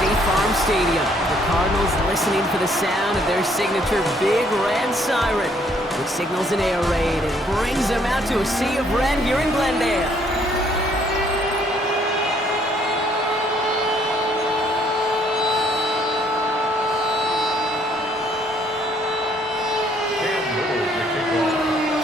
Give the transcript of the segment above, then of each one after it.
State Farm Stadium. The Cardinals listening for the sound of their signature big red siren, which signals an air raid and brings them out to a sea of red here in Glendale.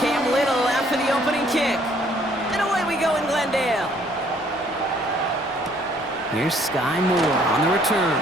Cam Little out for the opening kick. And away we go in Glendale. Here's Sky Moore on the return.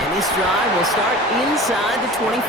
And this drive will start inside the 25.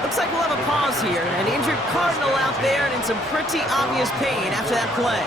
Looks like we'll have a pause here. An injured Cardinal out there and in some pretty obvious pain after that play.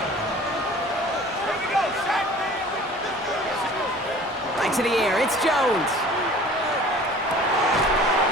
Right to the air, it's Jones.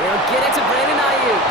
He'll get it to Brandon Ayuk.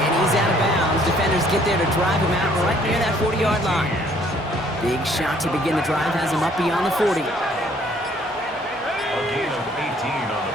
And he's out of bounds. Defenders get there to drive him out right near that 40-yard line. Big shot to begin the drive has him up beyond the 40.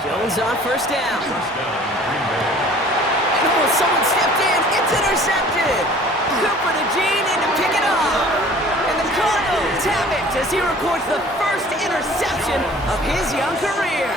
Jones on first down. Oh, someone stepped in. It's intercepted. Cooper to Gene in to pick it up. And the Cardinals have it as he records the first interception of his young career.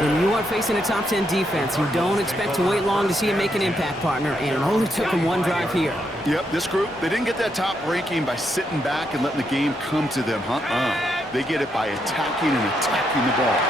When you are facing a top 10 defense, you don't expect to wait long to see him make an impact, partner, and it only took him one drive here. Yep, this group, they didn't get that top ranking by sitting back and letting the game come to them. They get it by attacking and attacking the ball.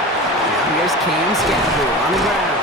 Here's Cam Scattergood on the ground.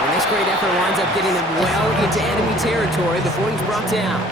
And this great effort winds up getting him well into enemy territory before he's brought down.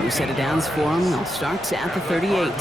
New set of downs for him. They'll start at the 38.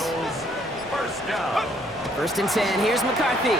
First and 10. Here's McCarthy.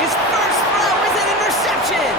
His first throw is an interception.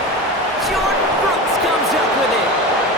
Jordan Brooks comes up with it.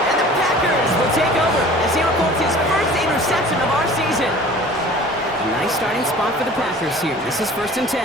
And the Packers will take over as he records his first interception of our season. A nice starting spot for the Packers here. This is first and 10.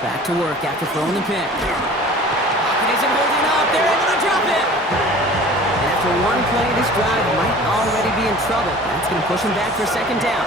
Back to work after throwing the pick. Pocket isn't holding up. They're able to drop it. And after one play, this drive might already be in trouble. That's going to push him back for second down.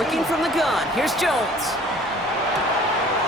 Working from the gun. Here's Jones.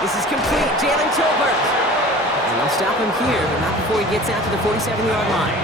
This is complete. Jalen Tolbert. And they'll stop him here, but not before he gets out to the 47-yard line.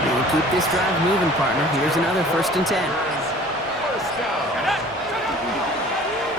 And keep this drive moving, partner. Here's another first and 10.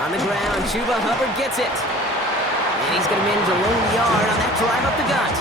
On the ground, Chuba Hubbard gets it. And he's going to manage a lone yard on that drive up the gut.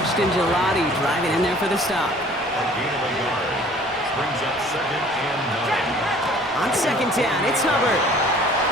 Ashton Gelati driving in there for the stop. Brings up second and 9. On second down, it's Hubbard.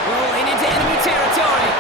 Rolling into enemy territory.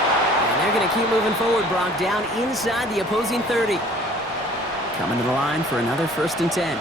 And they're going to keep moving forward, Brock, down inside the opposing 30. Coming to the line for another first and 10.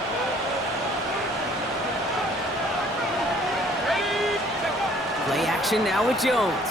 Play action now with Jones.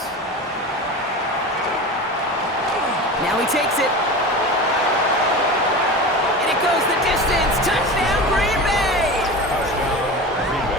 Now he takes it. And it goes the distance. Touchdown, Green Bay!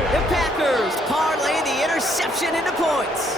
The Packers parlay the interception into points.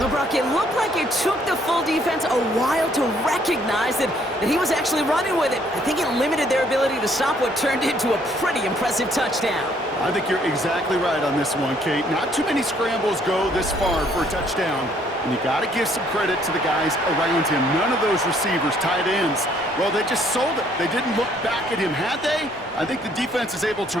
No, Brock, it looked like it took the full defense a while to recognize that he was actually running with it. I think it limited their ability to stop what turned into a pretty impressive touchdown. I think you're exactly right on this one, Kate. Not too many scrambles go this far for a touchdown. And you got to give some credit to the guys around him. None of those receivers, tight ends, well, they just sold it. They didn't look back at him, had they? I think the defense is able to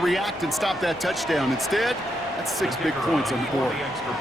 react and stop that touchdown. Instead, that's 6 big points on the board.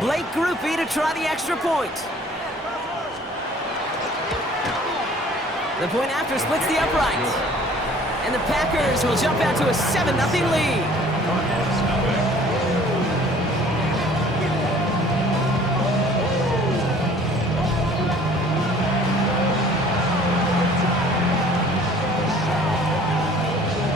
Blake Grupe to try the extra point. The point after splits the upright. And the Packers will jump out to a 7-0 lead.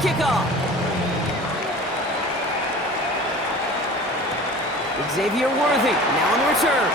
kickoff. Xavier Worthy now on the return.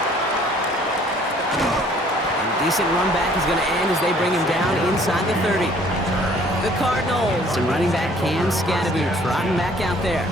And a decent run back is going to end as they bring him down inside the 30. The Cardinals and running back Cam Scadaboo trotting back out there.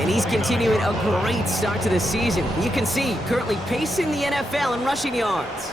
And he's continuing a great start to the season. You can see currently pacing the NFL in rushing yards.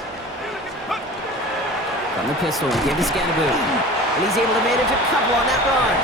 From the pistol, give to Scadaboo. And he's able to manage a couple on that run.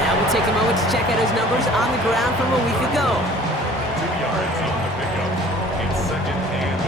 Now we'll take a moment to check out his numbers on the ground from a week ago. 2 yards on the pickup. It's 2nd and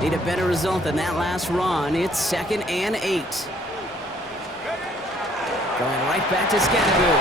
8. Need a better result than that last run. It's 2nd and 8. Going right back to Scadaboo.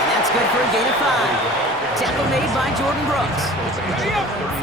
And that's good for a gain of 5. Tackle made by Jordan Brooks.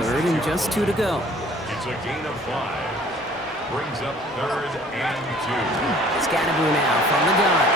3rd and just 2 to go. It's a gain of 5. Brings up 3rd and 2. Scadaboo now from the gun.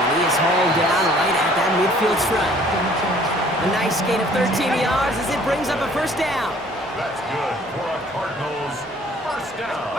And he is hauled down right at that midfield stripe. A nice gain of 13 yards as it brings up a 1st down. That's good for a Cardinals 1st down.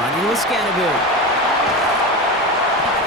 Running with Scadaboo.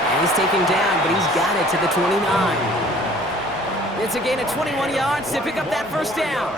And he's taken down, but he's got it to the 29. It's a gain of 21 yards to pick up that 1st down.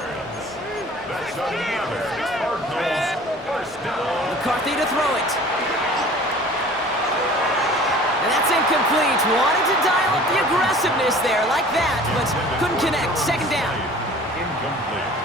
That's another Cardinals 1st down. McCarthy to throw it. And that's incomplete. Wanted to dial up the aggressiveness there like that, but couldn't connect. 2nd down. Incomplete.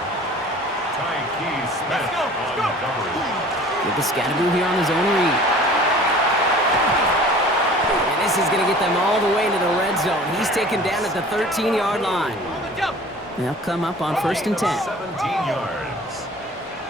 Ty Key Smith on coverage. Get the Scadaboo here on his own read. And this is going to get them all the way into the red zone. He's taken down at the 13-yard line. They'll come up on 1st and 10. 17 yards.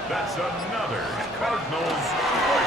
That's another Cardinals.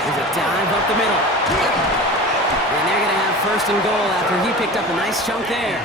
There's a dive up the middle. And they're going to have 1st and goal after he picked up a nice chunk there.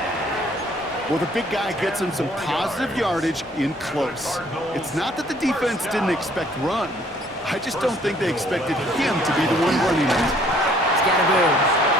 Well, the big guy gets him some positive yardage in close. It's not that the defense didn't expect run. I just don't think they expected him to be the one running it. Scadaboo.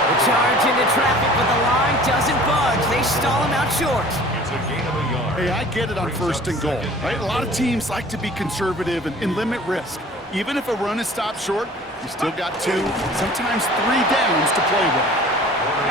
The charge into traffic, but the line doesn't budge. They stall him out short. It's a gain of a yard. Hey, I get it on 1st and goal, right? A lot of teams like to be conservative and limit risk. Even if a run is stopped short, you still got 2, sometimes 3 downs to play with.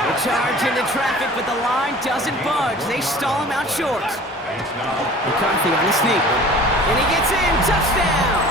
The charge into traffic, but the line doesn't budge. They stall him out short. McCarthy on the sneak. And he gets in. Touchdown!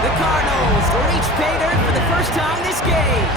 The Cardinals reach pay dirt for the 1st time this game.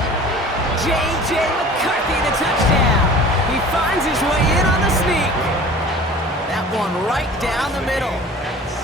J.J. McCarthy the touchdown. He finds his way in on the sneak. That one right down the middle.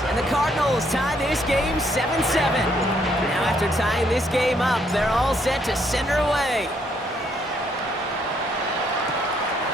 And the Cardinals tie this game 7-7. Now after tying this game up, they're all set to send her away.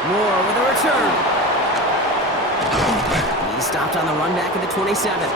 Moore with a return. He stopped on the run back at the 27.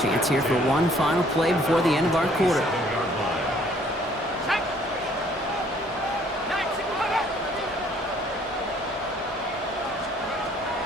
Chance here for one final play before the end of our quarter.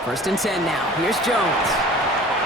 First and 10 now. Here's Jones.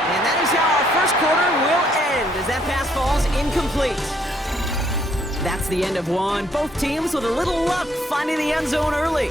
And that is how our 1st quarter will end as that pass falls incomplete. That's the end of one. Both teams with a little luck finding the end zone early.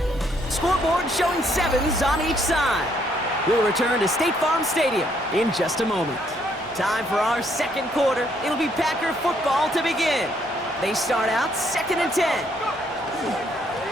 Scoreboard showing 7s on each side. We'll return to State Farm Stadium in just a moment. Time for our 2nd quarter. It'll be Packer football to begin. They start out 2nd and 10.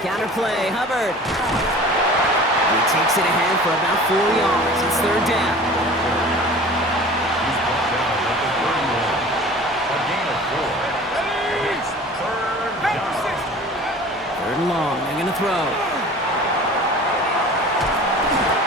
Counterplay, Hubbard. He takes it ahead for about 4 yards. It's 3rd down. He's brought down at the 31. A gain of 4. It's 3rd down. 3rd and long. They're going to throw.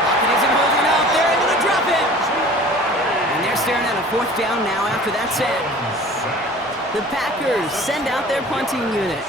Pocket isn't holding up. They're able to drop it. And they're staring at a 4th down now after that set. The Packers send out their punting unit.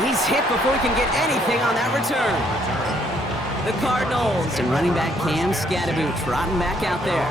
He's hit before he can get anything on that return. The Cardinals and running back Cam Scadaboo trotting back out there.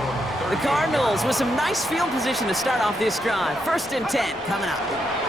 The Cardinals with some nice field position to start off this drive. 1st and 10 coming up.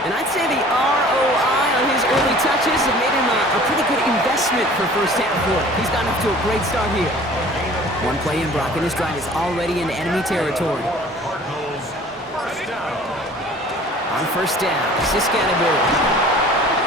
And I'd say the ROI on his early touches have made him a pretty good investment for 1st half work. He's gotten off to a great start here. One play in, Brock, and his drive is already into enemy territory. On 1st down, this is Scadaboo.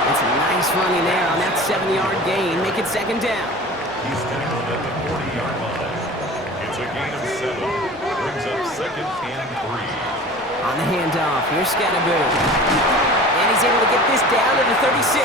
That's a nice running there on that 7-yard gain. Make it 2nd down. He's tackled at the 40-yard line. It's a gain of 7. second and 3. On the handoff, here's Scatterboo. And he's able to get this down to the 36.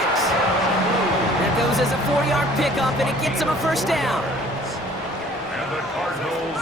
That goes as a 4-yard pickup, and it gets him a first down. And the Cardinals,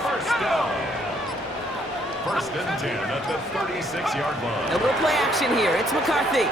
first down. First and 10 at the 36-yard line. A little play action here. It's McCarthy.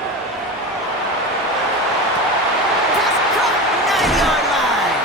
Pass caught, 9-yard line.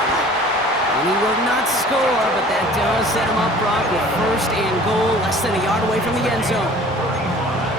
And he will not score, but that does set him up, Brock, with first and goal, less than a yard away from the end zone.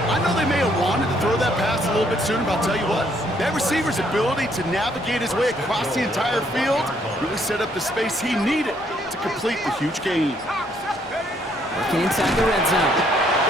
I know they may have wanted to throw that pass a little bit sooner, but I'll tell you what, that receiver's ability to navigate his way across the entire field really set up the space he needed to complete the huge gain. Working inside the red zone.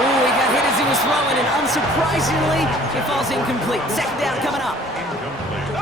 Ooh, he got hit as he was throwing, and unsurprisingly, it falls incomplete. Second down coming up. Incomplete.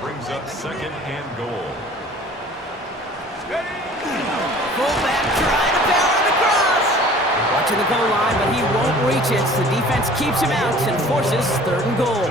Brings up second and goal. Fullback trying to power it across. Watching the goal line, but he won't reach it. The defense keeps him out and forces third and goal.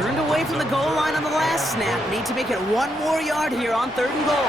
Turned away from the goal line on the last snap. Need to make it 1 more yard here on third and goal.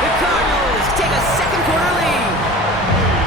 The Cardinals take a second quarter lead.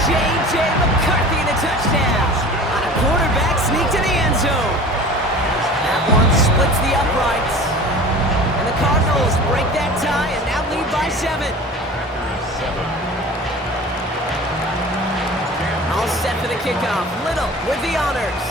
J.J. McCarthy in a touchdown on a quarterback sneak to the end zone. That one splits the uprights. And the Cardinals break that tie and now lead by 7. All set for the kickoff. Little with the honors.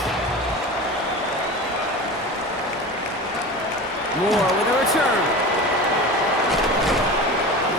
Moore with a return.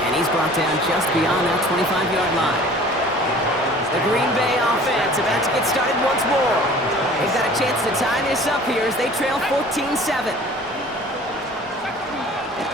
And he's brought down just beyond that 25-yard line. The Green Bay offense about to get started once more. They've got a chance to tie this up here as they trail 14-7.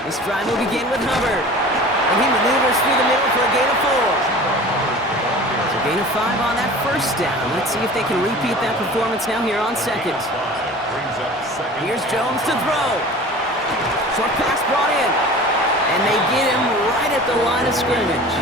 This drive will begin with Hubbard. And he maneuvers through the middle for a gain of 4. So gain of 5 on that first down. Let's see if they can repeat that performance now here on second. Here's Jones to throw. Short pass brought in. And they get him right at the line of scrimmage.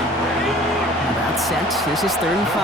About set. This is 3rd and 5.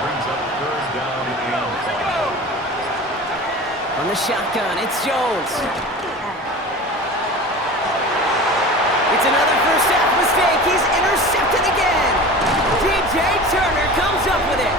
Brings up third down and 5. On the shotgun, it's Jones. It's another first half mistake. He's intercepted again. DJ Turner comes up with it.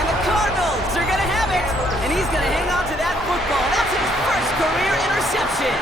And the Cardinals are going to have it. And he's going to hang on to that football. That's his first career interception.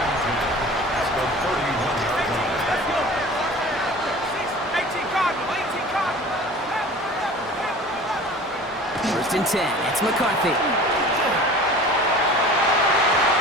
First and 10. It's McCarthy.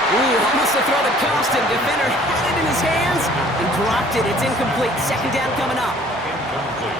Ooh, almost a throw that cost him. Defender had it in his hands. He dropped it. It's incomplete. Second down coming up. Incomplete.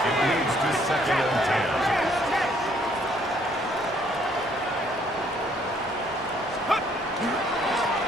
It leads to second and 10.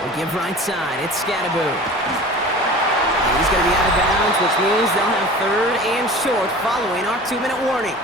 We'll give right side. It's Scatterboo. And he's going to be out of bounds, which means they'll have third and short following our 2-minute warning.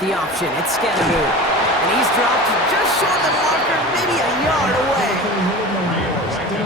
The option, it's Scatterboo. And he's dropped just short of the marker, maybe a yard away.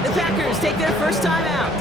The Packers take their first time out.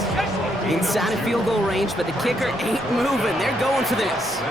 Inside of field goal range, but the kicker ain't moving. They're going for this.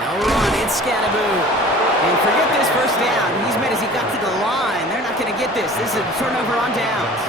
No run, it's Scatterboo. And forget this first down. He's made as he got to the line. They're not going to get this. This is a turnover on downs.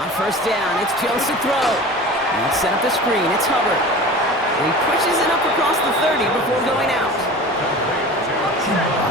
On first down, it's Jones to throw. Let's set up the screen. It's Hubbard. And he pushes it up across the 30 before going out.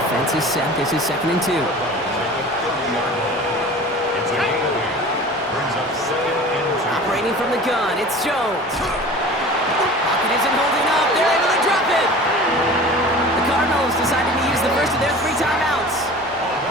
Offense is set. This is 2nd and 2. Operating from the gun, it's Jones. Pocket isn't holding up. They're able to drop it. The Cardinals decided to use the first of their 3 timeouts.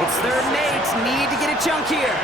It's 3rd and 8. Need to get a chunk here.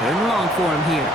3rd and long for him here.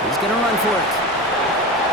He's going to run for it.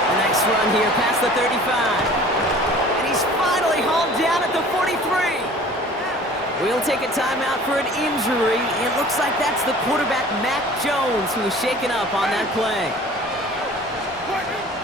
A nice run here past the 35. And he's finally hauled down at the 43. We'll take a timeout for an injury. It looks like that's the quarterback, Mac Jones, who was shaken up on that play.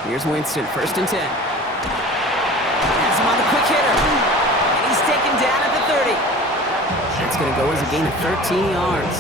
Here's Winston, 1st and 10. Has him on the quick hitter. And he's taken down at the 30. That's going to go as a gain of 13 yards.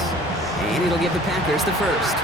And it'll give the Packers the first.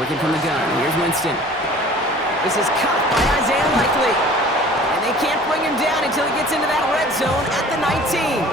Working from the gun. Here's Winston. This is caught by Isaiah Likely. And they can't bring him down until he gets into that red zone at the 19.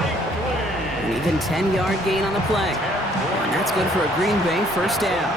An even 10-yard gain on the play. And that's good for a Green Bay first down.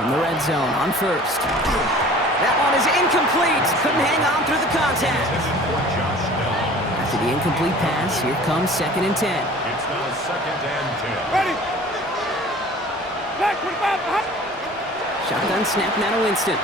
From the red zone on first. That one is incomplete. Couldn't hang on through the contact. After the incomplete pass, here comes 2nd and 10. It's now 2nd and 10. Ready. Shotgun snap now to Winston.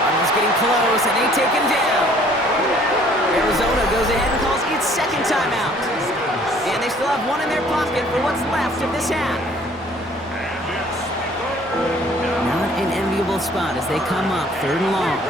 Cardinals getting close, and they take him down. Arizona goes ahead and calls its second timeout. And they still have one in their pocket for what's left of this half. Not an enviable spot as they come up 3rd and long.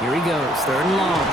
Here he goes, 3rd and long.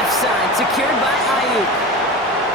Left side secured by Ayuk.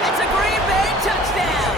It's a Green Bay touchdown.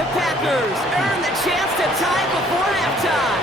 The Packers earn the chance to tie before halftime.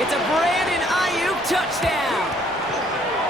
It's a Brandon Ayuk touchdown.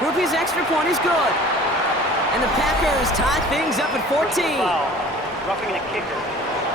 Groupie's extra point is good. And the Packers tie things up at 14. Roughing the kicker.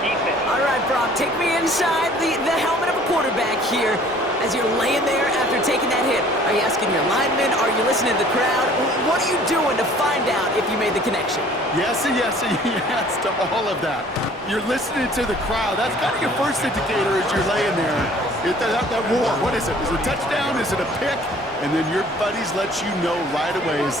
Defense. All right, Brock, take me inside the helmet of a quarterback here as you're laying there after taking that hit. Are you asking your linemen? Are you listening to the crowd? What are you doing to find out if you made the connection? Yes and yes and yes to all of that. You're listening to the crowd. That's kind of your first indicator as you're laying there. That roar, what is it? Is it a touchdown? Is it a pick? And then your buddies let you know right away as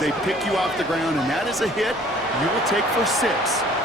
they pick you off the ground, and that is a hit you will take for 6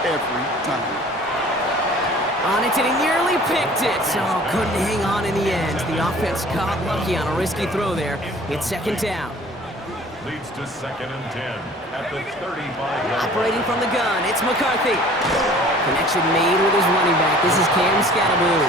every time. On it, and he nearly picked it. Oh, couldn't hang on in the end. The offense got lucky on a risky throw there. It's 2nd down. Leads to 2nd and 10 at the 35. Operating from the gun, it's McCarthy. Connection made with his running back. This is Cam Scattaboo.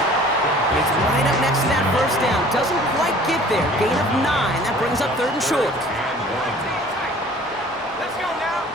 And it's right up next to that first down. Doesn't quite get there. Gain of 9. That brings up 3rd and short. Let's go now.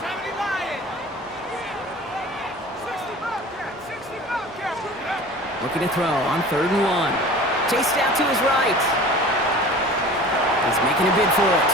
70 Lions. 60 Bobcats. 60 Bobcats. Looking to throw on 3rd and 1. Chased out to his right. He's making a bid for it.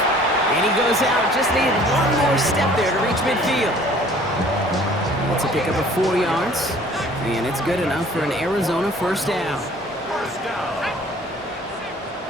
And he goes out. Just needed one more step there to reach midfield. It's a pickup of 4 yards. And it's good enough for an Arizona first down. First down.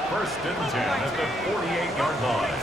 1st and 10 at the 48-yard line.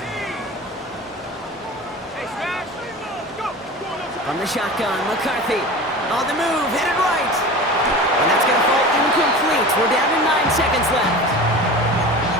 Hey, Smash. Go. From the shotgun, McCarthy. On the move, headed right. And that's going to fall incomplete. We're down to 9 seconds left.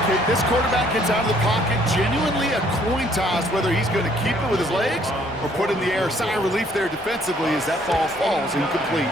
Okay, this quarterback gets out of the pocket, genuinely a coin toss whether he's going to keep it with his legs or put it in the air. Sigh of relief there defensively as that ball falls incomplete.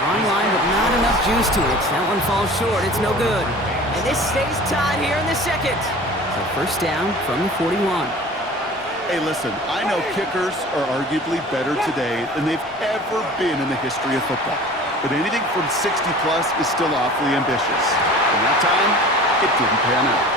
Online, but not enough juice to it. That one falls short. It's no good. And this stays tied here in the 2nd. So first down from the 41. Hey, listen, I know kickers are arguably better today than they've ever been in the history of football. But anything from 60-plus is still awfully ambitious. And that time, it didn't pan out.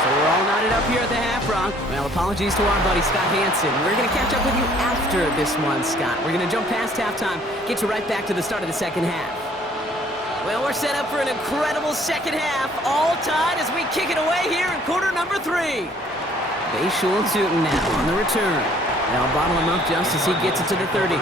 So we're all knotted up here at the half, Brock. Well, apologies to our buddy Scott Hansen. We're going to catch up with you after this one, Scott. We're going to jump past halftime, get you right back to the start of the 2nd half. Well, we're set up for an incredible 2nd half, all tied as we kick it away here in quarter number 3. Bayshul and Sutton now on the return. They'll bottle him up just as he gets it to the 30.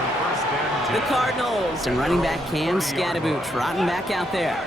The Cardinals and running back Cam Scattaboo trotting back out there.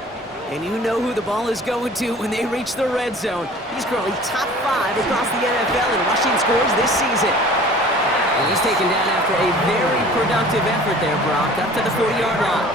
And you know who the ball is going to when they reach the red zone. He's currently top 5 across the NFL in rushing scores this season. And he's taken down after a very productive effort there, Brock, up to the 40-yard line.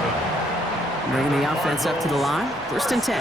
Bringing the offense up to the line, 1st and 10.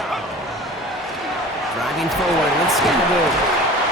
Driving forward with Scattaboo.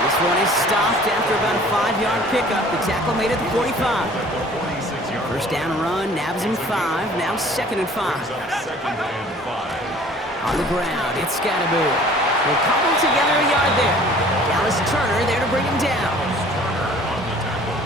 This one is stopped after about a 5-yard pickup. The tackle made it to 45. First down run, nabs him 5. Now 2nd and 5. On the ground, it's Scattaboo. They'll cobble together a yard there. Dallas Turner there to bring him down.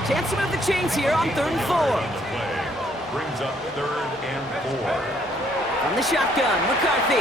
Chance to move the chains here on 3rd and 4. Brings up 3rd and 4. From the shotgun, McCarthy.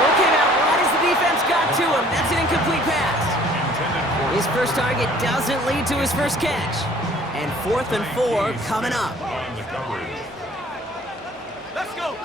Throw came out right as the defense got to him. That's an incomplete pass. His first target doesn't lead to his first catch. And 4th and 4 coming up. On the coverage. Let's go.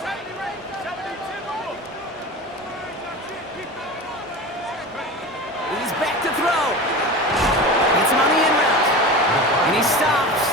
70 rate. 72.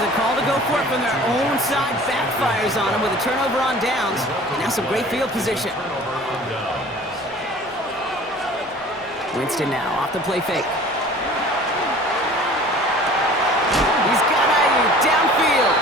the call to go for it from their own side backfires on them with a turnover on downs. Now some great field position. Winston now off the play fake. He's got Ayuk downfield.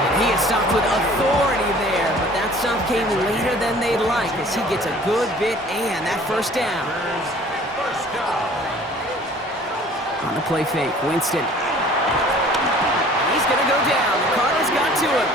And he is stopped with authority there, but that stop came later than they'd like as he gets a good bit and that first down. On the play fake, Winston. He's going to go down. The Cardinals got to him.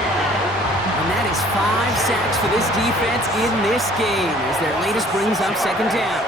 And that is 5 sacks for this defense in this game as their latest brings up second down.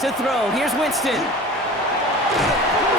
To throw, here's Winston.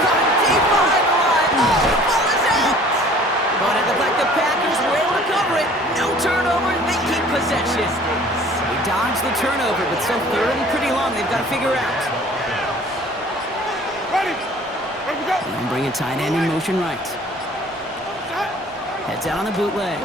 Caught deep behind the line. Oh, the ball is out! But it looked like the Packers were able to cover it. No turnover, they keep possession. They dodged the turnover, but still third and pretty long. They've got to figure out. Ready? Ready to go. And bring a tight end in motion right. Heads out on the bootleg.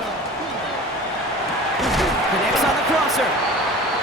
Connects on the crosser.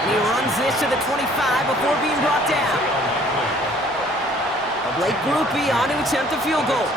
And he runs this to the 25 before being brought down. Blake Groupie on to attempt a field goal.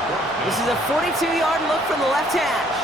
This is a 42-yard look from the left hash.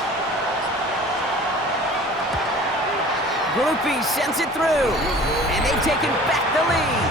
Groupie sends it through. And they've taken back the lead.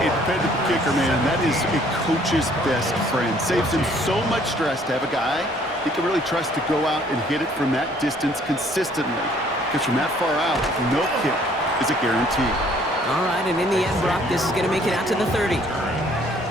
A dependable kicker, man. That is a coach's best friend. Saves him so much stress to have a guy he can really trust to go out and hit it from that distance consistently. Because from that far out, no kick is a guarantee. All right, and in the end, Brock, this is going to make it out to the 30.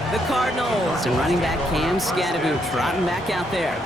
The Cardinals and running back Cam Scadaboo trotting back out there.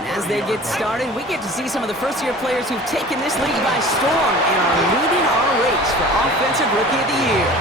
And as they get started, we get to see some of the first-year players who've taken this league by storm and are leading our race for Offensive Rookie of the Year.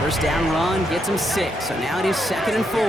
First down run gets him 6, so now it is 2nd and 4.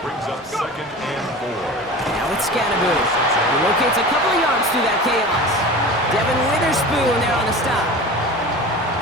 Brings up 2nd and 4. Now it's Scadaboo. He locates a couple of yards through that chaos. Devin Witherspoon there on the stop.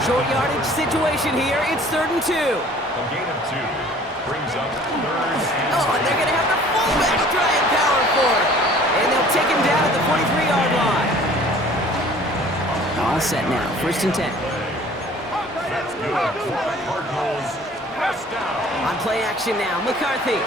Short yardage situation here. It's 3rd and 2. A gain of 2 brings up 3rd and Oh, and they're going to have the fullback try and power for it. And they'll take him down at the 43-yard line. All set now. 1st and 10. That's good. Cardinals pass down. On play action now. McCarthy.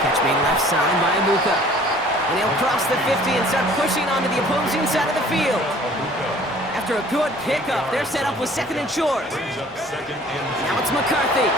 Catch made left side by Abuka. And he'll cross the 50 and start pushing onto the opposing side of the field. After a good pickup, they're set up with 2nd and short. Brings up 2nd and Now it's McCarthy.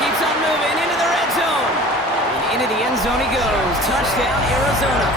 Keeps on moving into the red zone. And into the end zone he goes. Touchdown, Arizona.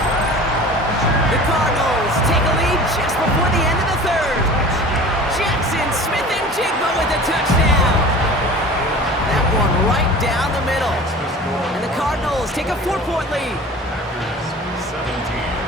The Cardinals take a lead just before the end of the 3rd. Jackson, Smith, and Jigba with a touchdown. That one right down the middle. And the Cardinals take a 4-point lead. Packers 17.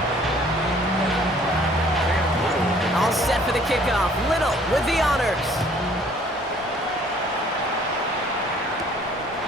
All set for the kickoff. Little with the honors.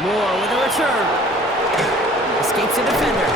Moore with a return. Escapes a defender.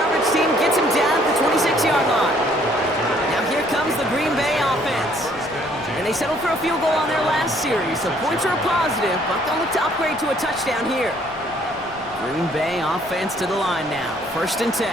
Coverage team gets him down at the 26-yard line. Now here comes the Green Bay offense. And they settled for a field goal on their last series, so points are a positive, but they'll look to upgrade to a touchdown here. Green Bay offense to the line now. 1st and 10.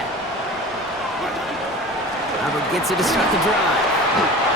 Hubbard gets it to start the drive.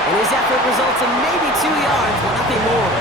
And his effort results in maybe 2 yards, but nothing more.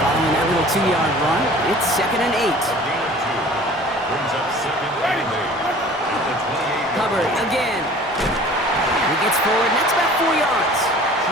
Following that little 2-yard run, it's 2nd and 8. Brings up 2nd and 8. At the 28. Hubbard again. And he gets forward, and that's about 4 yards.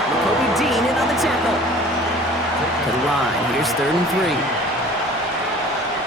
Kobe Dean in on the tackle. To the line, here's 3rd and 3.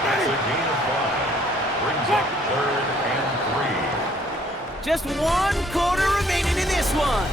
That's a gain of 5. Brings up 3rd and 3. Just 1 quarter remaining in this one.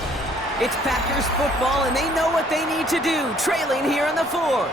It's Packers football, and they know what they need to do, trailing here in the 4th.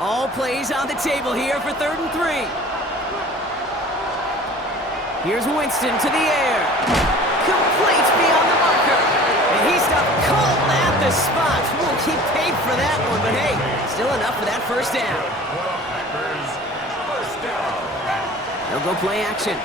All plays on the table here for 3rd and 3. Here's Winston to the air. Complete beyond the marker. And he's stopped cold at the spot. Won't keep paid for that one, but hey, still enough for that first down. Packers first down. They'll go play action.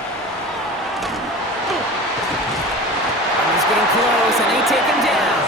He's getting close, and they take him down.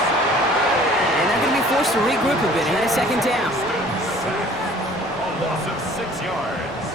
And they're going to be forced to regroup a bit ahead of 2nd down. A loss of 6 yards.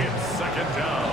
It's 2nd down.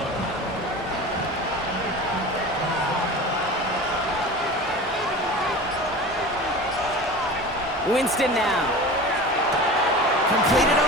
Winston now. Completed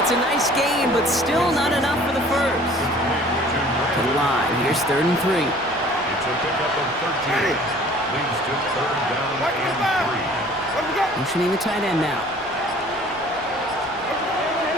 It's a nice game, but still not enough for the first. To the line. Here's 3rd and 3. It's a pickup of 13. Leads to 3rd down and 3. Motioning the tight end now.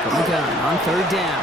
From the gun on 3rd down.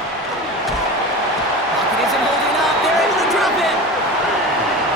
Pocket isn't holding up. They're able to drop it.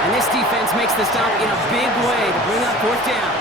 And this defense makes the stop in a big way to bring up 4th down.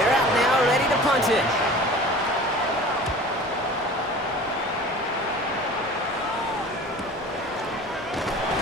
They're out now, ready to punt it.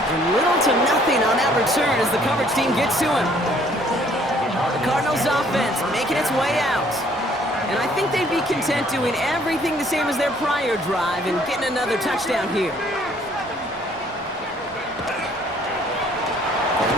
And little to nothing on that return as the coverage team gets to him. The Cardinals offense making its way out. And I think they'd be content doing everything the same as their prior drive and getting another touchdown here.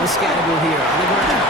Scatterable here on the ground.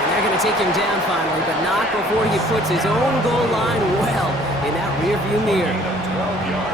And they're going to take him down finally, but not before he puts his own goal line well in that rearview mirror.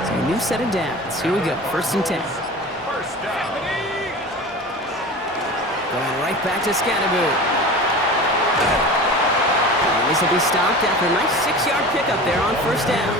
So a new set of downs. Here we go, 1st and 10. First down. Going right back to Scatterable. And this will be stopped after a nice 6-yard pickup there on 1st down.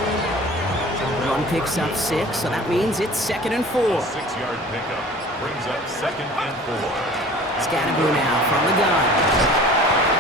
Run picks up 6, so that means it's 2nd and 4. 6-yard pickup brings up 2nd and 4. Scatterable now from the gun.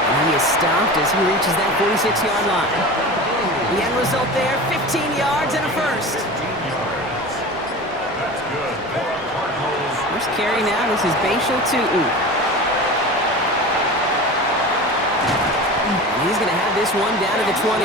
And he is stopped as he reaches that 46-yard line. The end result there, 15 yards and a first. 15 yards. That's good for the Cardinals. First carry now, this is Bashal Tootin. And he's going to have this one down to the 20.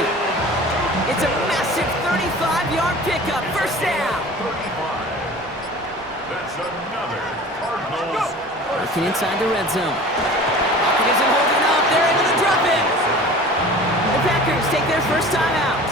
It's a massive 35-yard pickup, 1st down. 35. That's another Cardinals. Working inside the red zone. Pocket isn't holding up. They're able to drop it. The Packers take their first time out.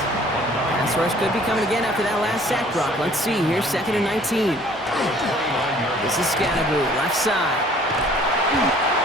Pass rush could be coming again after that last sack, Brock. Let's see here, 2nd and 19. This is Scatterable, left side.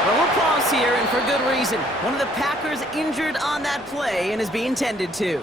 Well, we'll pause here, and for good reason. One of the Packers injured on that play and is being tended to.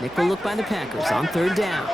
Nickel look by the Packers on 3rd down.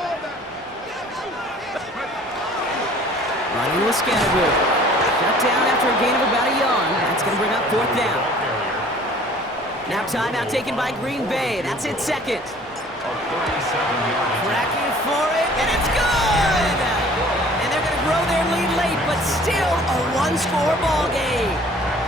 Running with Scatterable. Shut down after a gain of about a yard. That's going to bring up 4th down. Now timeout taken by Green Bay. That's it, 2nd. Cracking for it, and it's good! And they're going to grow their lead late, but still a 1-score ball game.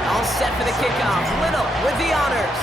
All set for the kickoff. Little with the honors.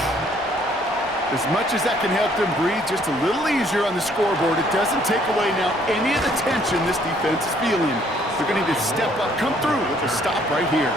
As much as that can help them breathe just a little easier on the scoreboard, it doesn't take away now any of the tension this defense is feeling. They're going to need to step up, come through with a stop right here.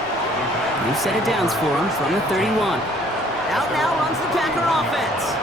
New set of downs for him from the 31. Out now runs the Packer offense.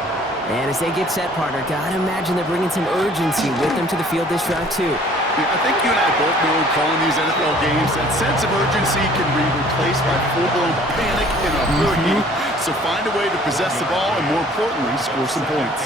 And as they get set, partner, gotta imagine they're bringing some urgency with them to the field this drive, too. Yeah, I think you and I both know in calling these NFL games, that sense of urgency can be replaced by full-blown panic in a hurry. So find a way to possess the ball and, more importantly, score some points.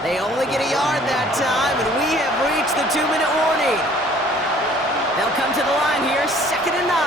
They only get a yard that time, and we have reached the 2-minute warning. They'll come to the line here, 2nd and 9.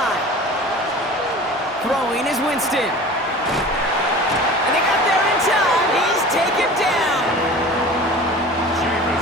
Throwing is Winston. And they got there in time. He's taken down.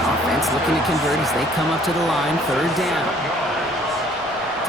Offense looking to convert as they come up to the line, 3rd down.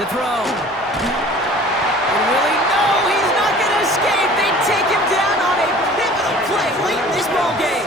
To throw. And really, no, he's not going to escape. They take him down on a pivotal play late in this ball game.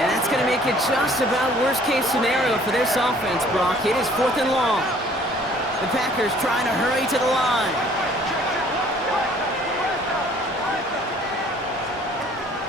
And that's going to make it just about worst-case scenario for this offense, Brock. It is 4th and long. The Packers trying to hurry to the line.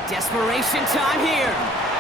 Desperation time here.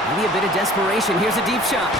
Maybe a bit of desperation. Here's a deep shot.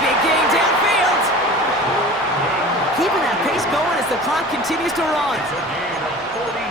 Big gain downfield. Keeping that pace going as the clock continues to run. It's a gain of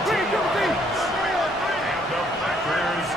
42 yards. And the Packers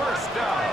first down.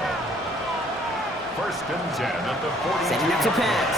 1st and 10 at the 42. Setting up to pass.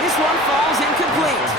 This one falls incomplete.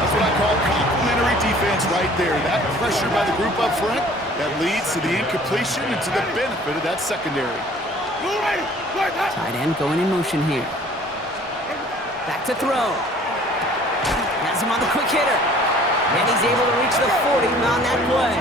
That's what I call complimentary defense right there. That pressure by the group up front, that leads to the incompletion and to the benefit of that secondary. Tight end going in motion here. Back to throw. Has him on the quick hitter. And he's able to reach the 40 on that play.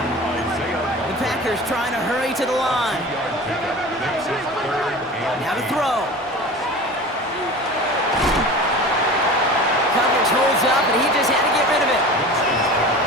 The Packers trying to hurry to the line. Now to throw. Coverage holds up, and he just had to get rid of it.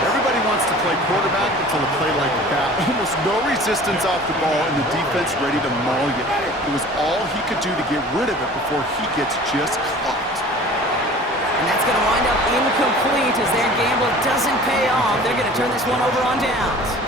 Everybody wants to play quarterback until a play like that Almost no resistance off the ball, and the defense ready to maul you. It was all he could do to get rid of it before he gets just clocked. And that's going to wind up incomplete as their gamble doesn't pay off. They're going to turn this one over on downs.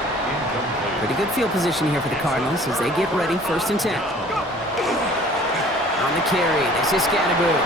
Pretty good field position here for the Cardinals as they get ready, 1st and 10. On the carry, this is Scattergood.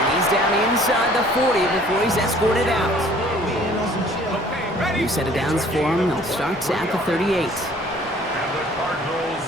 And he's down inside the 40 before he's escorted out. New set of downs for him. They'll start at the 38. And the Cardinals,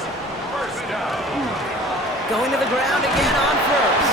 first down. Going to the ground again on first.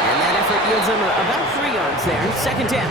And that effort yields him about 3 yards there. 2nd down.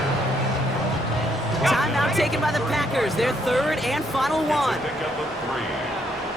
Timeout taken by the Packers. Their 3rd and final one. Pick up a 3.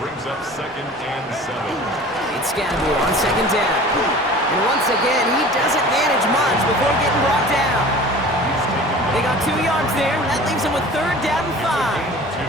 Brings up 2nd and 7. It's Scattergood on 2nd down. And once again, he doesn't manage much before getting brought down. They got 2 yards there. That leaves him with 3rd down and 5. 2.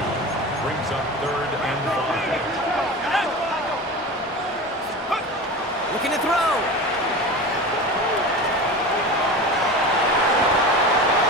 Brings up 3rd and 5. Looking to throw.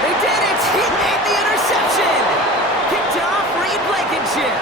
They did it! He made the interception! Picked off Reed Blankenship.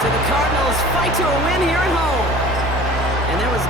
So the Cardinals fight to a win here at home. And there was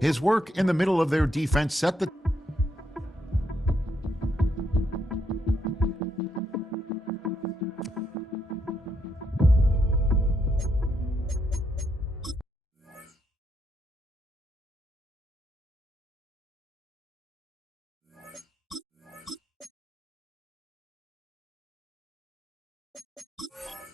His work in the middle of their defense set the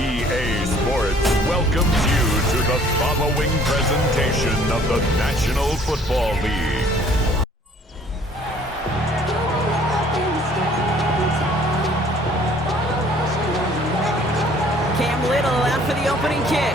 EA Sports welcomes you to the following presentation of the National Football League. Cam Little out for the opening kick.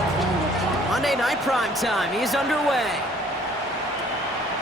Monday Night Prime Time is underway.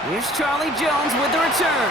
Here's Charlie Jones with the return.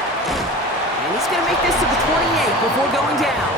And he's going to make this to the 28 before going down.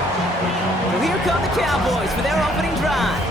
So here come the Cowboys for their opening drive.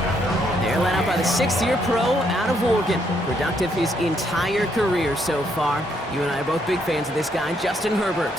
They're led out by the sixth-year pro out of Oregon. Productive his entire career so far. You and I are both big fans of this guy, Justin Herbert.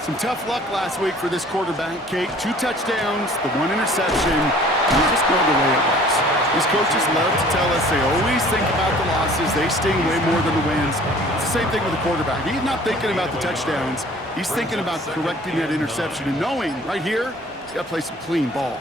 Some tough luck last week for this quarterback, Kate. 2 touchdowns, the 1 interception. You just know the way it works. These coaches love to tell us they always think about the losses. They sting way more than the wins. It's the same thing with the quarterback. He's not thinking about the touchdowns. He's thinking about correcting that interception and knowing right here he's got to play some clean ball.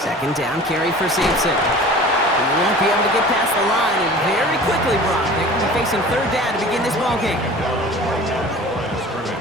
Second down carry for Sampson. He won't be able to get past the line, and very quickly, Brock, they're going to be facing third down to begin this ballgame.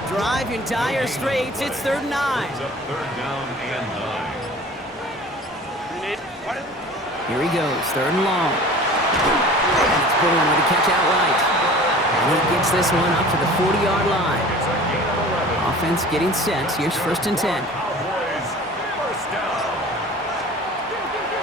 Drive in dire straits. It's 3rd and 9. Third down and 9. Here he goes, 3rd and long. And it's Bourne with a catch outright. And he gets this one up to the 40-yard line. Offense getting set. Here's 1st and 10. Cowboys, first down.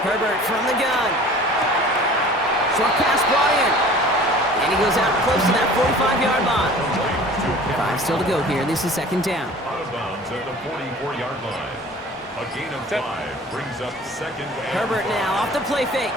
Herbert from the gun. Short pass brought in. And he goes out close to that 45-yard line. 5 still to go here. This is 2nd down. Out of bounds at the 44-yard line. A gain of 5 brings up 2nd and Herbert now off the play fake.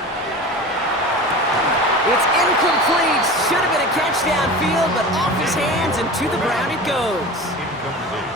It's incomplete. Should have been a catch downfield, but off his hands and to the ground it goes. incomplete.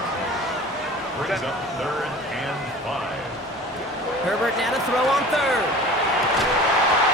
Brings up 3rd and 5. Herbert now to throw on third.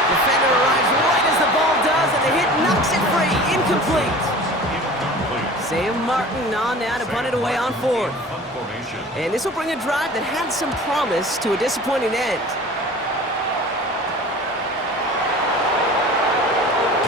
Defender arrives right as the ball does, and the hit knocks it free. Incomplete. Sam Martin on now to punt it away on fourth. And this will bring a drive that had some promise to a disappointing end.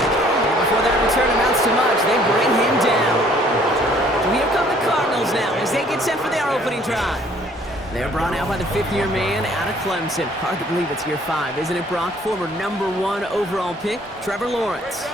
And before that return amounts to much, they bring him down. So here come the Cardinals now as they get set for their opening drive. They're brought out by the fifth-year man out of Clemson. Hard to believe it's year 5, isn't it, Brock? Former #1 overall pick, Trevor Lawrence.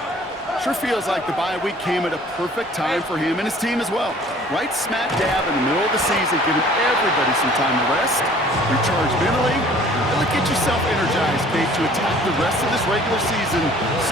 Sure feels like the bye week came at a perfect time for him and his team as well. Right smack dab in the middle of the season, giving everybody some time to rest, recharge mentally, and really get yourself energized, Kate, to attack the rest of this regular season,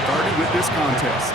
starting with this contest.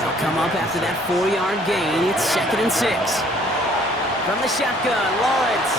They'll come up after that 4-yard gain. It's 2nd and 6. From the shotgun, Lawrence.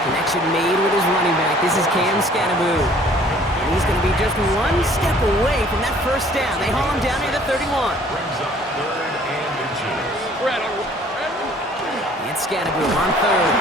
Connection made with his running back. This is Cam Scatteroo. And he's going to be just one step away from that first down. They haul him down near the 31. Brings up 3rd and inches. It's Scatteroo on third.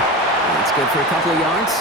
That's good for a couple of yards.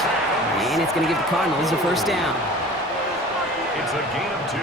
And it's going to give the Cardinals a first down. It's a gain of 2.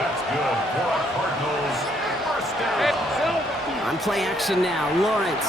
That's good for a Cardinals first down. On play action now, Lawrence.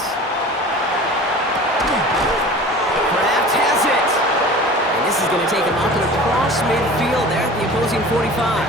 Kraft has it. And this is going to take him up and across midfield there at the opposing 45. All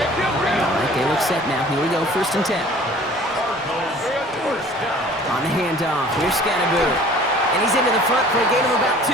right, they look set now. Here we go, 1st and 10. Cardinals first down. On the handoff, here's Scatteroo. And he's into the front for a gain of about 2.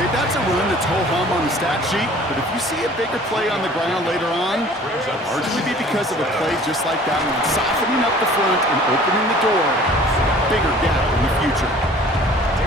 Hey, that's a run that's ho-hum on the stat sheet, but if you see a bigger play on the ground later on, it'll largely be because of a play just like that one, softening up the front and opening the door. Bigger gap in the future.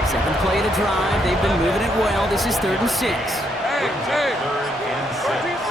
2nd play of the drive. They've been moving it well. This is 3rd and 6. Brings up 3rd and 6.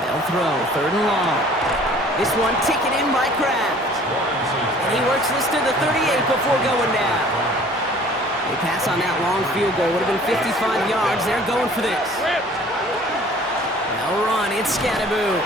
They'll throw 3rd and long. This one taken in by Kraft. And he works this to the 38 before going down. They pass on that long field goal. Would have been 55 yards. They're going for this. They'll run. It's Scatteroo.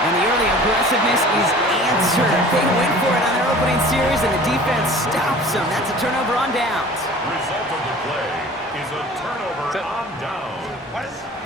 And the early aggressiveness is answered. They went for it on their opening series, and the defense stops them. That's a turnover on downs. Result of the play is a turnover on down.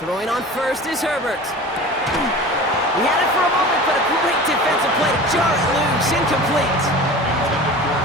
Throwing on first is Herbert. He had it for a moment, but a great defensive play to jar it loose. Incomplete.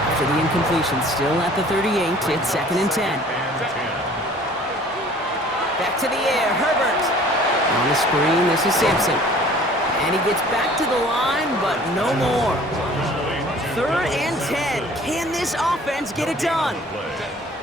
After the incompletion, still at the 38, it's 2nd and 10. Back to the air, Herbert. On the screen, this is Sampson. And he gets back to the line, but no more. 3rd and 10. Can this offense get it done?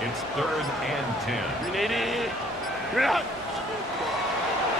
It's 3rd and 10.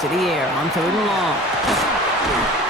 To the air on 3rd and long.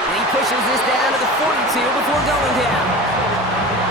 And he pushes this down to the 42 before going down.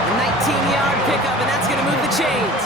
A 19-yard pickup, and that's going to move the chains.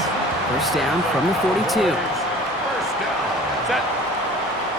First down from the 42. First down. Set.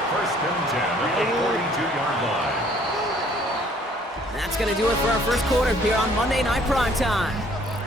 1st and 10 at the 42-yard line. That's going to do it for our first quarter here on Monday Night Primetime.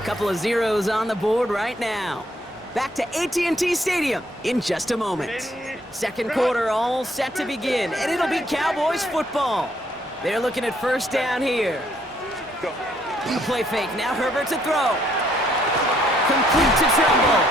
A couple of zeros on the board right now. Back to AT&T Stadium in just a moment. 2nd quarter all set to begin, and it'll be Cowboys football. They're looking at first down here. A play fake, now Herbert to throw. Complete to Trumbull.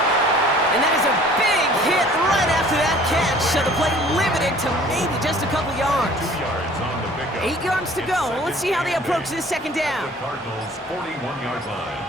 And that is a big hit right after that catch, so the play limited to maybe just a couple yards. 2 yards on the pickup. 8 yards to go. Let's see how they approach this 2nd down. The Cardinals' 41-yard line.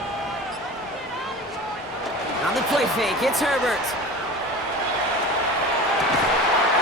On the play fake, it's Herbert.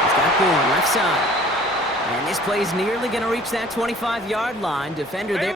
He's got Bourne left side. And this play is nearly going to reach that 25-yard line. Defender there.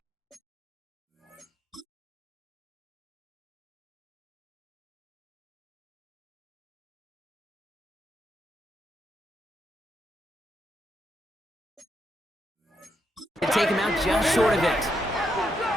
Take him out just short of it.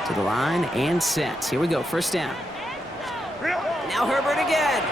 To the line and set. Here we go, first down. Now Herbert again.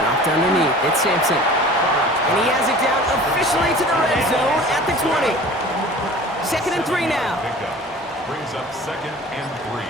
Dropped underneath. It's Sampson. And he has it down officially to the red zone at the 20. 2nd and 3 now. Pickup brings up 2nd and 3.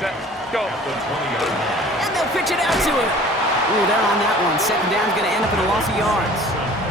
Go. At the 20-yard line. And they'll pitch it out to him. Ooh, they're on that one. 2nd down's going to end up in a loss of yards.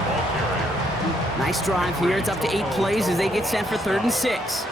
Ball carrier. Nice drive here. It's up to 8 plays as they get set for 3rd and 6.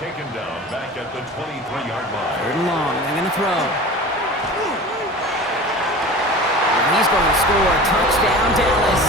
Taken down back at the 23-yard line. 3rd and long. They're going to throw. And he's He's going to score a touchdown, Dallas.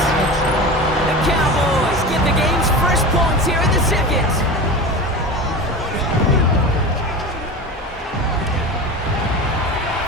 The Cowboys get the game's first points here in the second.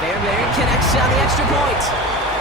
Fairbairn connects on the extra point.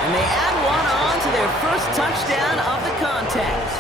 And they add one on to their first touchdown of the contest.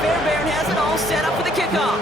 Fairbairn has it all set up for the kickoff.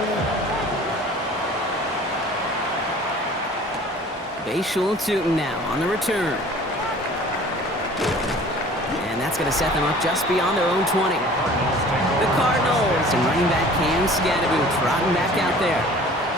Bayshul and Tootin now on the return. And that's going to set them up just beyond their own 20. The Cardinals and running back Cam Scadaboo trotting back out there.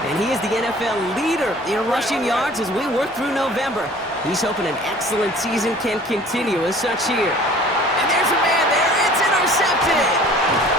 And he is the NFL leader in rushing yards as we work through November. He's hoping an excellent season can continue as such here. And there's a man there. It's intercepted.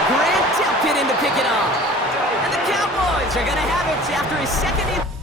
Grant Delpit in to pick it off. And the Cowboys are going to have it after his second interception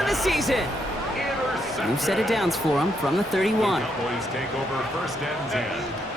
of the season. New set of downs for him from the 31. Cowboys take over first and 10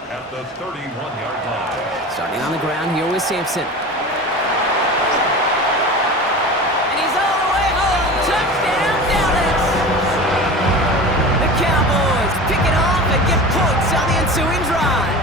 at the 31-yard line. Starting on the ground here with Sampson. And he's all the way home. Touchdown, Dallas. The Cowboys pick it off and get points on the ensuing drive.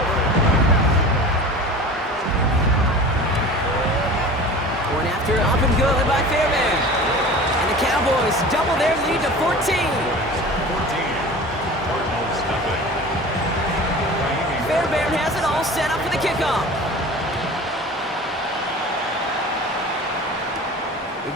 Going after up and good by Fairbairn. And the Cowboys double their lead to 14. Fairbairn has it all set up for the kickoff.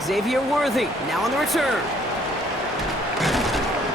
Xavier Worthy now on the return.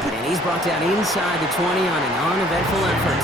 And he's brought down inside the 20 on an uneventful effort.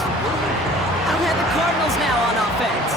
Out had the Cardinals now on offense.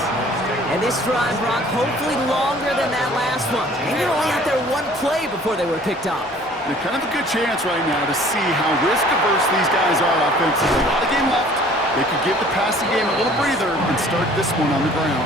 And this drive, Brock, hopefully longer than that last one. They were only out there one play before they were picked off. They're kind of a good chance right now to see how risk-averse these guys are offensively. A lot of game left. They could give the passing game a little breather and start this one on the ground.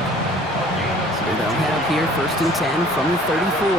So they'll head up here first and 10 from the 34.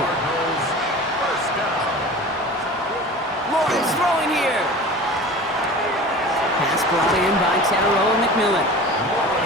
Lawrence throwing here. Pass brought in by Tataroa McMillan.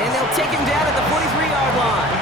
And they'll take him down at the 43-yard line.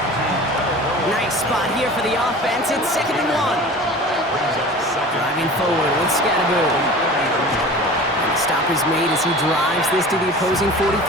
Nice spot here for the offense. It's 2nd and 1. Driving forward with Scadaboo. And the stop is made as he drives this to the opposing 43. You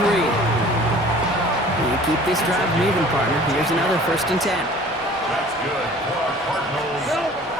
keep this drive moving, partner. Here's another 1st and 10. That's good for our Cardinals.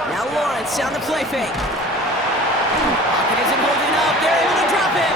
Now Lawrence on the play fake. Pocket isn't holding up. They're able to drop it.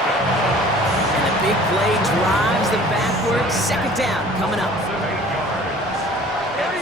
And the big play drives them backwards. 2nd down coming up.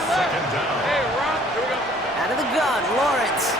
Second down. Out of the gun, Lawrence.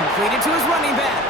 Completed to his running back.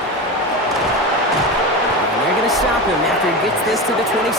And they're going to stop him after he gets this to the 26.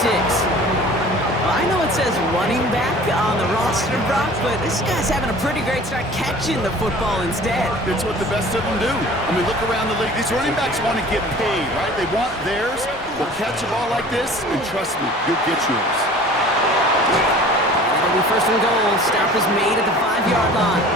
Well, I know it says running back on the roster, Brock, but this guy's having a pretty great start catching the football instead. It's what the best of them do. I mean, look around the league. These running backs want to get paid, right? They want theirs. Well, catch a ball like this, and trust me, you'll get yours. And it'll be 1st and goal. Stop is made at the 5-yard line.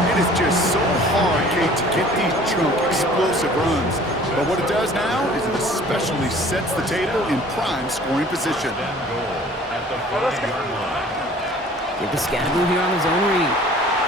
It is just so hard, Kate, to get these chunk, explosive runs. But what it does now is it especially sets the table in prime scoring position. At the 5-yard line. Give the Scadaboo here on his own read.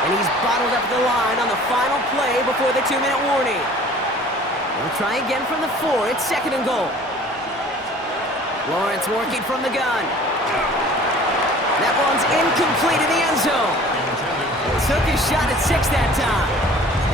And he's bottled up the line on the final play before the 2-minute warning. They'll try again from the 4. It's 2nd and goal. Lawrence working from the gun. That one's incomplete in the end zone. Took his shot at 6 that time.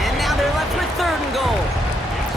And now they're left with 3rd and goal.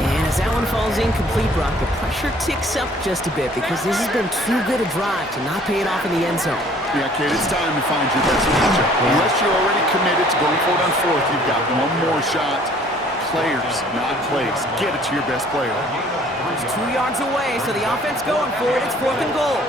And as that one falls incomplete, Brock, the pressure ticks up just a bit because this has been too good a drive to not pay it off in the end zone. Yeah, Kate, it's time to find your best matchup. Unless you're already committed to going for it on 4th, you've got one more shot. Players, not plays. Get it to your best player. It's 2 yards away, so the offense going for it. It's 4th and goal.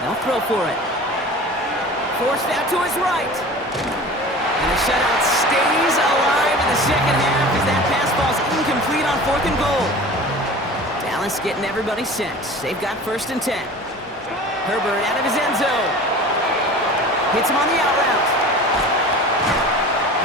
They'll throw for it. Forced out to his right. And the shutout stays alive in the second half as that pass falls incomplete on 4th and goal. Dallas getting everybody set. They've got 1st and 10. Herbert out of his end zone. Hits him on the out route.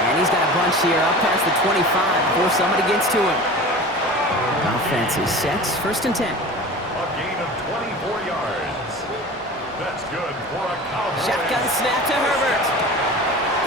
And he's got a bunch here up past the 25 before somebody gets to him. Offense is set. 1st and 10. A gain of 24 yards. good for a Cowboys. Shotgun snap to Herbert.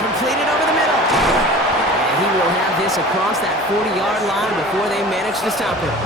Completed over the middle. And he will have this across that 40-yard line before they manage to stop him.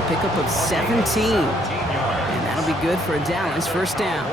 A pickup of 17. And that'll be good for a Dallas first down.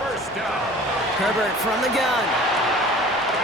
First down. Herbert from the gun.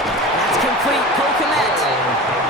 That's complete. Cole Kmet.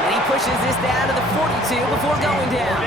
And he pushes this down to the 42 before going down.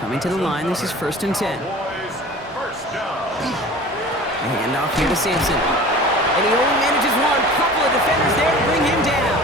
Coming to the line, this is 1st and 10. Cowboys, first down. A handoff here to Sampson. And he only manages one. Couple of defenders there to bring him down.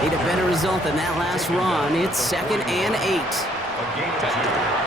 Need a better result than that last run. It's 2nd and 8.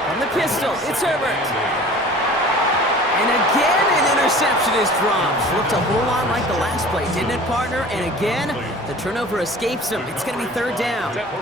From the pistol, it's Herbert. And again, an interception is dropped. Looked a whole lot like the last play, didn't it, partner? And again, the turnover escapes him. It's going to be 3rd down. 3rd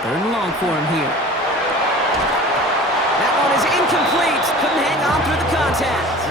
and long for him here. That one is incomplete. Couldn't hang on through the contact.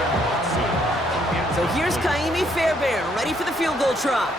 So here's Kaimi Fairbairn, ready for the field goal try.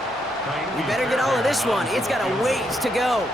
You better get all of this one. It's got a ways to go.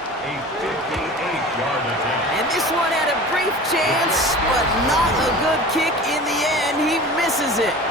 And this one had a brief chance, but not a good kick in the end. He misses it.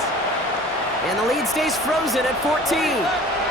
And the lead stays frozen at 14.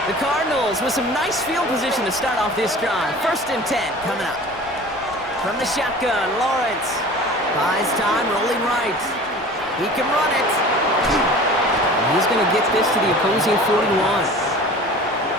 The Cardinals with some nice field position to start off this drive. 1st and 10 coming up. From the shotgun, Lawrence. Buys time, rolling right. He can run it. And he's going to get this to the opposing 41.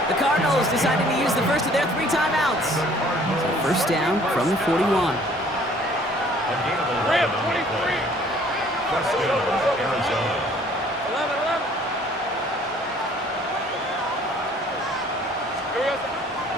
The Cardinals decided to use the first of their 3 timeouts. So first down from the 41. Ram 23. First down, Arizona. 11.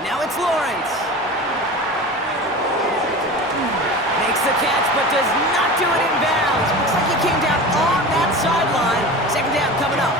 Now it's Lawrence. Makes the catch, but does not do it in bounds. Looks like he came down on that sideline. 2nd down coming up.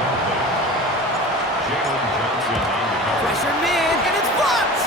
Pressure mid, and it's blocked!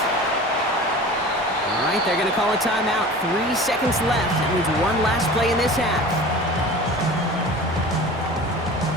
All right, they're going to call a timeout. 3 seconds left. That means one last play in this half.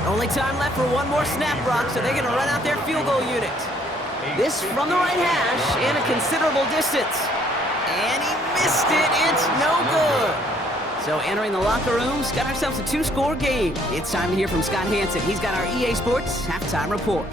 Only time left for one more snap, Brock, so they're going to run out their field goal unit. This from the right hash and a considerable distance. And he missed it. It's no good. So entering the locker rooms, got ourselves a 2-score game. It's time to hear from Scott Hansen. He's got our EA Sports halftime report.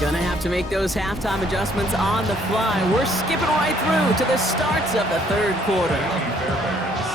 Gonna have to make those halftime adjustments on the fly. We're skipping right through to the starts of the 3rd quarter.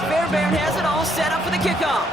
Fairbairn has it all set up for the kickoff.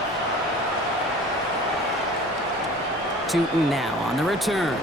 Tootin now on the return.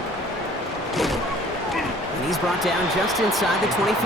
And he's brought down just inside the 25.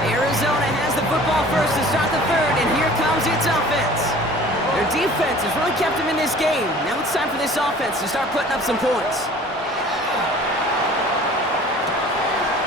Arizona has the football first to start the 3rd, and here comes its offense. Their defense has really kept them in this game. Now it's time for this offense to start putting up some points.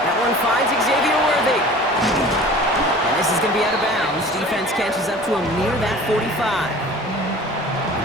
That one finds Xavier Worthy. And this is going to be out of bounds. Defense catches up to him near that 45.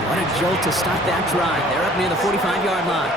What a jolt to start that drive. They're up near the 45-yard line.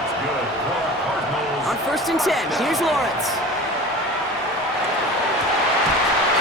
On 1st and 10, here's Lawrence.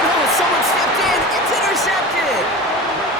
Oh, someone stepped in. It's intercepted.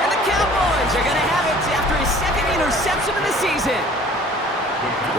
And the Cowboys are going to have it after his 2nd interception of the season.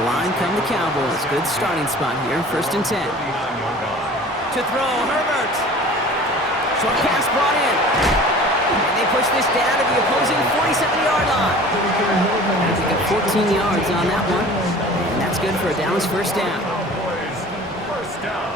Line come the Cowboys. Good starting spot here. 1st and 10. To throw, Herbert. Short pass brought in. And they push this down to the opposing 47-yard line. They pick up 14 yards on that one. And that's good for a Dallas first down. First down.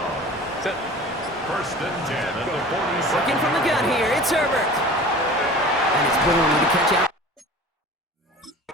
1st and 10 at the 47. Working from the gun here, it's Herbert. And it's Bourne with the catch out.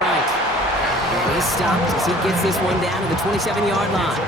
Right. And he's stopped as he gets this one down to the 27-yard line.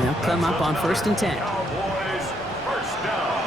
They'll come up on 1st and 10. Cowboys, first down.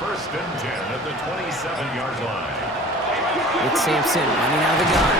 1st and 10 at the 27-yard line. It's Sampson running out of the gun.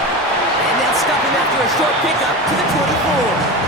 And they'll stop him after a short pickup to the 24.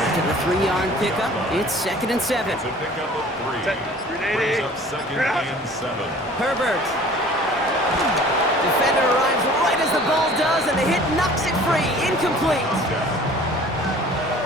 After the 3-yard pickup, it's 2nd and 7. It's a pickup of 3. Brings up 2nd and 7. Herbert. Defender arrives right as the ball does, and the hit knocks it free. Incomplete.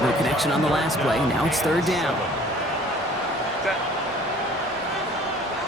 No connection on the last play. Now it's 3rd down.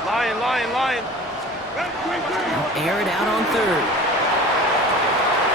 Lion. Now air it out on 3rd.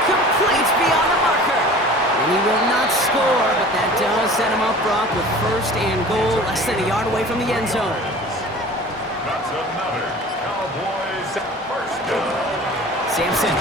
Complete beyond the marker. And he will not score, but that does set him up, Brock, with 1st and goal, less than a yard away from the end zone. That's another Cowboys first Sampson.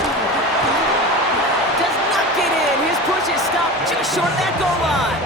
Does not get in. His push is stopped just short of that goal line.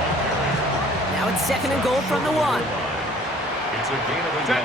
Now it's 2nd and goal from the 1. It's a gain of a yard.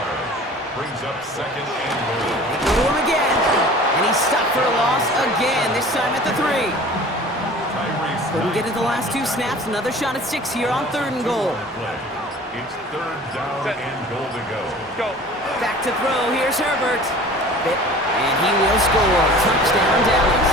Brings up 2nd and goal. Go to him again. And he's stopped for a loss again, this time at the 3. Couldn't get it the last 2 snaps. Another shot at 6 here on 3rd and goal. It's 3rd down and goal to go. Back to throw. Here's Herbert. And he will score. Touchdown, Dallas.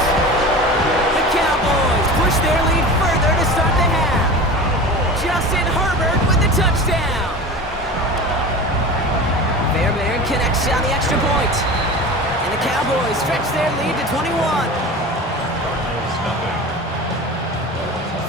The Cowboys push their lead further to start the half. Justin Herbert with the touchdown. Fairbairn connects on the extra point. And the Cowboys stretch their lead to 21. Cardinals nothing.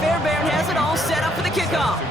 Fairbairn has it all set up for the kickoff.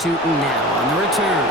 Tootin now on the return.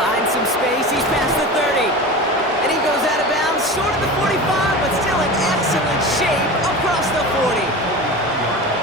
Finds some space. He's past the 30. And he goes out of bounds short of the 45, but still in excellent shape across the 40.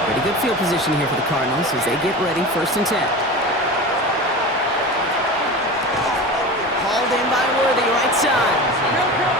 Pretty good field position here for the Cardinals as they get ready 1st and 10. Hauled in by Worthy, right side.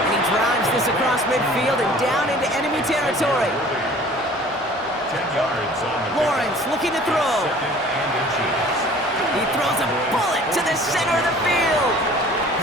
And he drives this across midfield and down into enemy territory. 10 yards on the Lawrence looking to throw. 2nd and inches. He throws a bullet to the center of the field.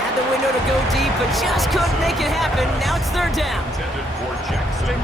Had the window to go deep, but just couldn't make it happen. Now it's 3rd down. Intended for Jackson.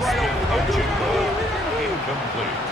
Incomplete.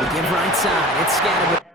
We give right side. It's Scatterby.